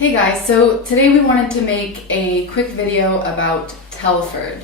Hey guys, so today we wanted to make a quick video about Telford.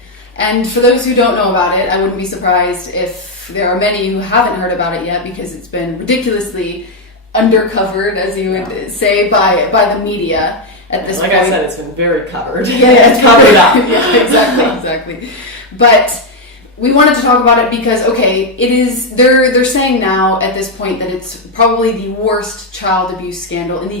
And for those who don't know about it, I wouldn't be surprised if there are many who haven't heard about it yet because it's been ridiculously undercovered, as you would say, by the media at this point. Like I said, it's been very covered. Yeah, it's covered up. Yeah, exactly. But we wanted to talk about it because, okay, it is, they're saying now at this point that it's probably the worst child abuse scandal in the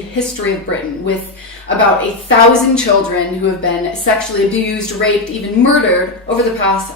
history of Britain, with about 1,000 children who have been sexually abused, raped, even murdered over the past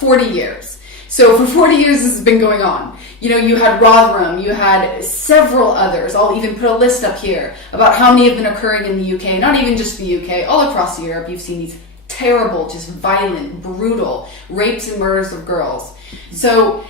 40 years. So for 40 years this has been going on. You know, you had Rotherham, you had several others. I'll even put a list up here about how many have been occurring in the UK, not even just the UK, all across Europe. You've seen these terrible, just violent, brutal rapes and murders of girls. So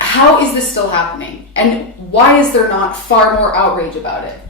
how is this still happening? And why is there not far more outrage about it?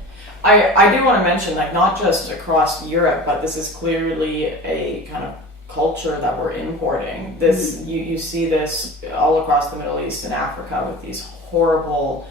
I do want to mention, like, not just across Europe, but this is clearly a kind of culture that we're importing. This you see this all across the Middle East and Africa with these horrible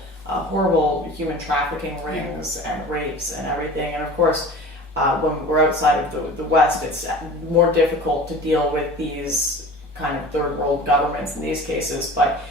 human trafficking rings and rapes and everything. And of course, when we're outside of the West, it's more difficult to deal with these kind of third world governments in these cases. But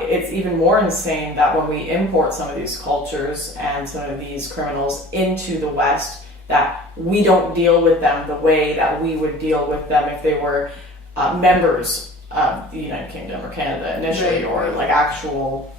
it's even more insane that when we import some of these cultures and some of these criminals into the West, that we don't deal with them the way that we would deal with them if they were members of the United Kingdom or Canada initially, or like actual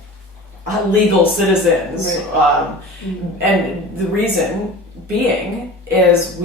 legal citizens. And the reason being is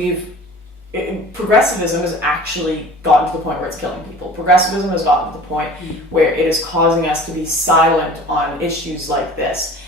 progressivism has actually gotten to the point where it's killing people. Progressivism has gotten to the point where it is causing us to be silent on issues like this.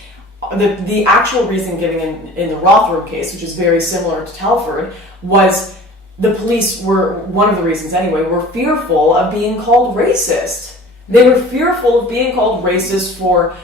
The actual reason given in the Rotherham case, which is very similar to Telford, was the police were, one of the reasons anyway, were fearful of being called racist. They were fearful of being called racist for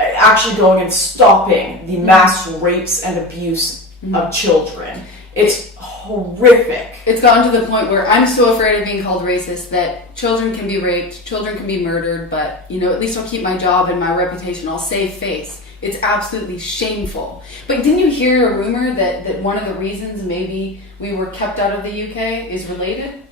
actually going and stopping the mass rapes and abuse of children. It's horrific. It's gotten to the point where I'm so afraid of being called racist that children can be raped, children can be murdered, but, you know, at least I'll keep my job and my reputation. I'll save face. It's absolutely shameful. But didn't you hear a rumor that one of the reasons maybe we were kept out of the UK is related?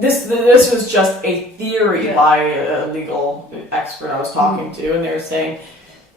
This was just a theory by a legal expert I was talking to, and they were saying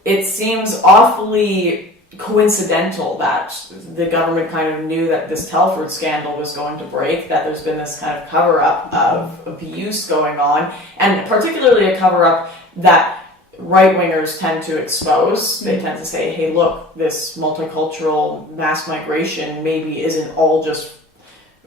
it seems awfully coincidental that the government kind of knew that this Telford scandal was going to break, that there's been this kind of cover-up of abuse going on, and particularly a cover-up that right-wingers tend to expose. They tend to say, hey, look, this multicultural mass migration maybe isn't all just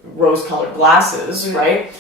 rose-colored glasses, right?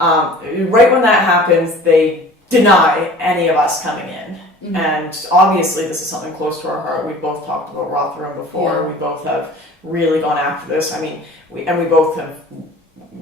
Right when that happens, they deny any of us coming in. And obviously this is something close to our heart. We've both talked about Rotherham before. We both have really gone after this. I mean, we both have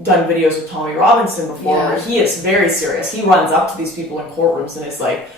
done videos with Tommy Robinson before where he is very serious. He runs up to these people in courtrooms and is like,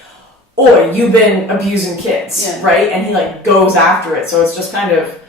"Oi, you've been abusing kids," right? And he like goes after it. So it's just kind of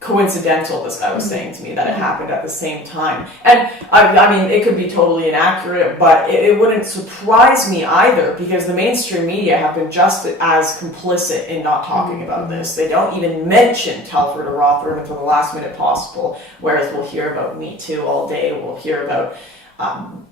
coincidental, this guy was saying to me, that it happened at the same time. And I mean, it could be totally inaccurate, but it wouldn't surprise me either, because the mainstream media have been just as complicit in not talking about this. They don't even mention Telford or Rotherham until the last minute possible, whereas we'll hear about Me Too all day, we'll hear about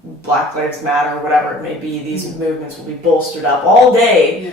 Black Lives Matter, whatever it may be. These movements will be bolstered up all day.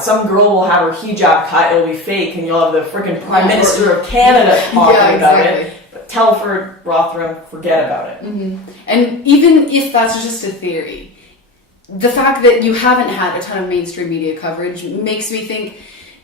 Some girl will have her hijab cut, it'll be fake, and you'll have the freaking Prime Minister of Canada talking about it. But Telford, Rotherham, forget about it. And even if that's just a theory, the fact that you haven't had a ton of mainstream media coverage makes me think,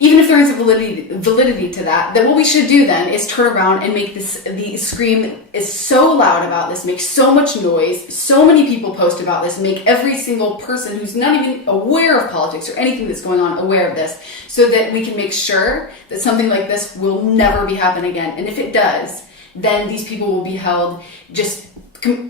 even if there is a validity to that what we should do then is turn around and make the scream is so loud about this, make so much noise, so many people post about this, make every single person who's not even aware of politics or anything that's going on aware of this, so that we can make sure that something like this will never be happening again. And if it does, then these people will be held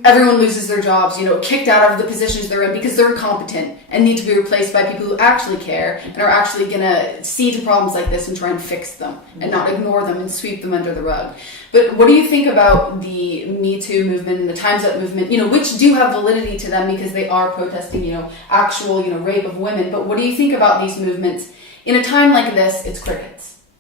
everyone loses their jobs, kicked out of the positions they're in because they're incompetent and need to be replaced by people who actually care and are actually going to see to problems like this and try and fix them and not ignore them and sweep them under the rug. But what do you think about the Me Too movement and the Time's Up movement, which do have validity to them because they are protesting, actual, rape of women. But what do you think about these movements? In a time like this, it's crickets.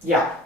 Yeah.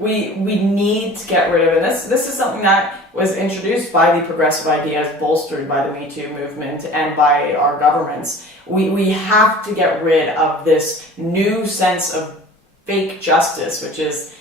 we need to get rid of it. This is something that was introduced by the progressive ideas, bolstered by the Me Too movement and by our governments. We have to get rid of this new sense of fake justice, which is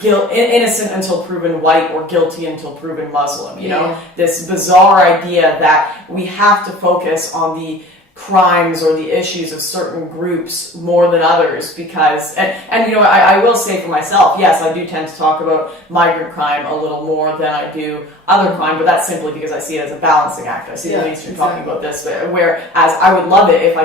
innocent until proven white or guilty until proven Muslim. You know, this bizarre idea that we have to focus on the crimes or the issues of certain groups more than others, because and you know, I will say for myself, yes, I do tend to talk about migrant crime a little more than I do other crime, but that's simply because I see it as a balancing act. I see the mainstream talking about this, whereas I would love it if I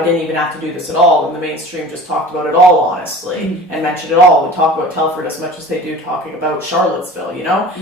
didn't even have to do this at all, and the mainstream just talked about it all honestly and mentioned it all. We talk about Telford as much as they do talking about Charlottesville, you know.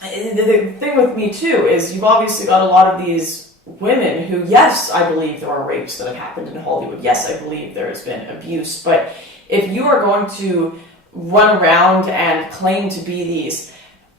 The thing with Me Too is you've obviously got a lot of these women who, yes, I believe there are rapes that have happened in Hollywood. Yes, I believe there has been abuse. But if you are going to run around and claim to be these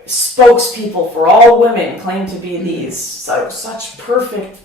spokespeople for all women, claim to be these such perfect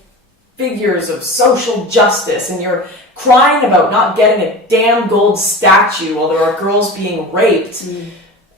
figures of social justice, and you're crying about not getting a damn gold statue while there are girls being raped,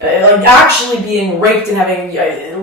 like actually being raped and having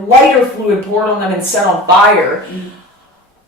lighter fluid poured on them and set on fire,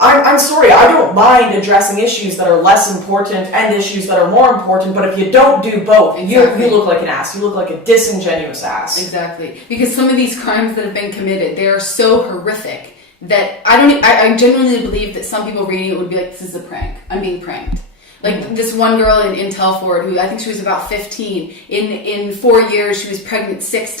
I'm sorry, I don't mind addressing issues that are less important and issues that are more important, but if you don't do both, you look like an ass. You look like a disingenuous ass. Exactly. Because some of these crimes that have been committed, they are so horrific that I genuinely believe that some people reading it would be like, this is a prank. I'm being pranked. Like this one girl in Telford, who I think she was about 15, in 4 years she was pregnant 6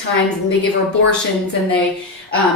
times, and they gave her abortions, and they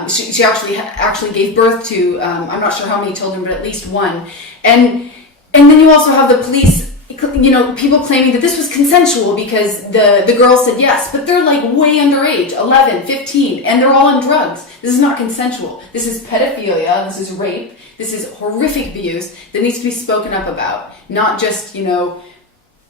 she actually gave birth to I'm not sure how many children, but at least one. And then you also have the police, you know, people claiming that this was consensual because the girl said yes, but they're like way underage, 11, 15, and they're all on drugs. This is not consensual. This is pedophilia. This is rape. This is horrific abuse that needs to be spoken up about, not just, you know,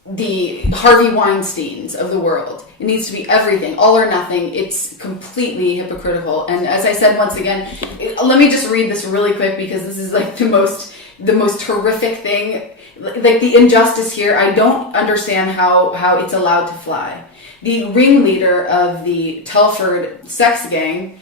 the Harvey Weinsteins of the world. It needs to be everything, all or nothing. It's completely hypocritical. And as I said, once again, let me just read this really quick, because this is like the most horrific thing. Like the injustice here, I don't understand how it's allowed to fly. The ringleader of the Telford sex gang,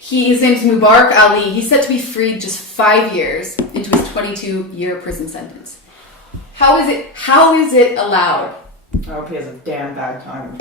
his name's Mubarak Ali. He's set to be freed just 5 years into his 22-year prison sentence. How is it allowed? I hope he has a damn bad time.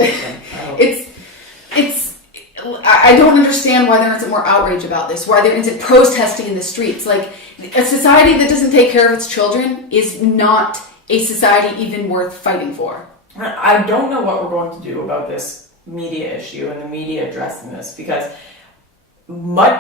I don't understand why there isn't more outrage about this, why there isn't protesting in the streets. Like, a society that doesn't take care of its children is not a society even worth fighting for. I don't know what we're going to do about this media issue and the media addressing this, because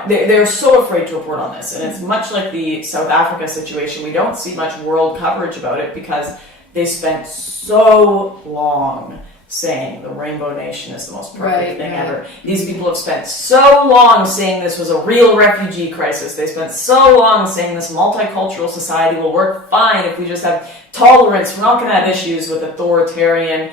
they're so afraid to report on this, and it's much like the South Africa situation. We don't see much world coverage about it because they spent so long saying the Rainbow Nation is the most perfect thing ever. These people have spent so long saying this was a real refugee crisis. They spent so long saying this multicultural society will work fine if we just have tolerance. We're not going to have issues with authoritarian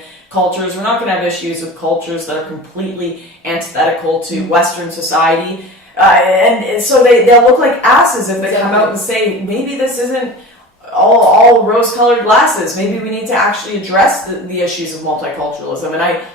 cultures. We're not going to have issues with cultures that are completely antithetical to Western society. And so they'll look like asses if they come out and say, maybe this isn't all rose-colored glasses. Maybe we need to actually address the issues of multiculturalism. And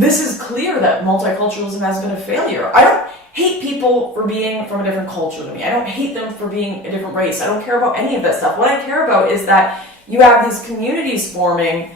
this is clear that multiculturalism has been a failure. I don't hate people for being from a different culture than me. I don't hate them for being a different race. I don't care about any of that stuff. What I care about is that you have these communities forming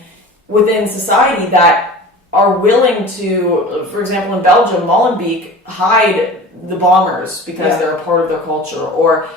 within society that are willing to, for example, in Belgium, Molenbeek, hide the bombers because they're a part of their culture. Or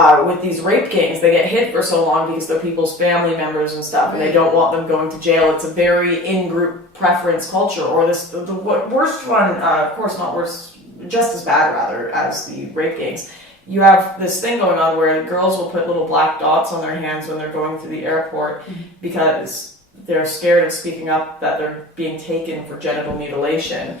with these rape gangs, they get hid for so long because they're people's family members and stuff, and they don't want them going to jail. It's a very in-group preference culture. Or the worst one, of course not worse, just as bad rather, as the rape gangs. You have this thing going on where girls will put little black dots on their hands when they're going through the airport because they're scared of speaking up that they're being taken for genital mutilation.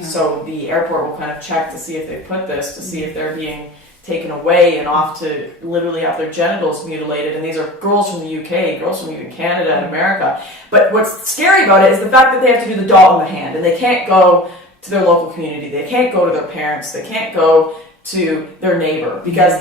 So the airport will kind of check to see if they put this, to see if they're being taken away and off to literally have their genitals mutilated. And these are girls from the UK, girls from even Canada and America. But what's scary about it is the fact that they have to do the dot on the hand, and they can't go to their local community, they can't go to their parents, they can't go to their neighbor, because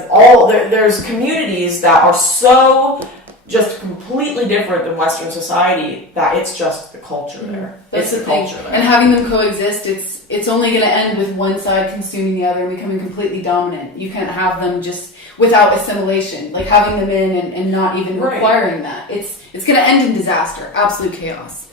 there's communities that are so just completely different than Western society, that it's just the culture there. That's it's the thing. culture there. And having them coexist, it's only going to end with one side consuming the other and becoming completely dominant. You can't have them just without assimilation, like having them in and not even requiring that. It's going to end in disaster, absolute chaos.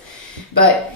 But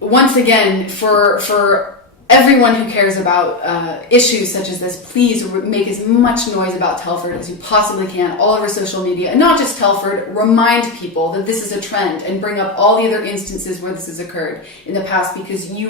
once again, for everyone who cares about issues such as this, please make as much noise about Telford as you possibly can all over social media. And not just Telford, remind people that this is a trend and bring up all the other instances where this has occurred in the past, because it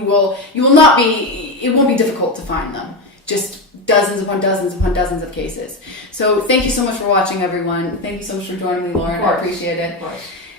won't be difficult to find them. Just dozens upon dozens of cases. So thank you so much for watching, everyone. Thank you so much for joining me, Lauren. I appreciate it.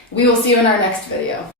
We will see you in our next video.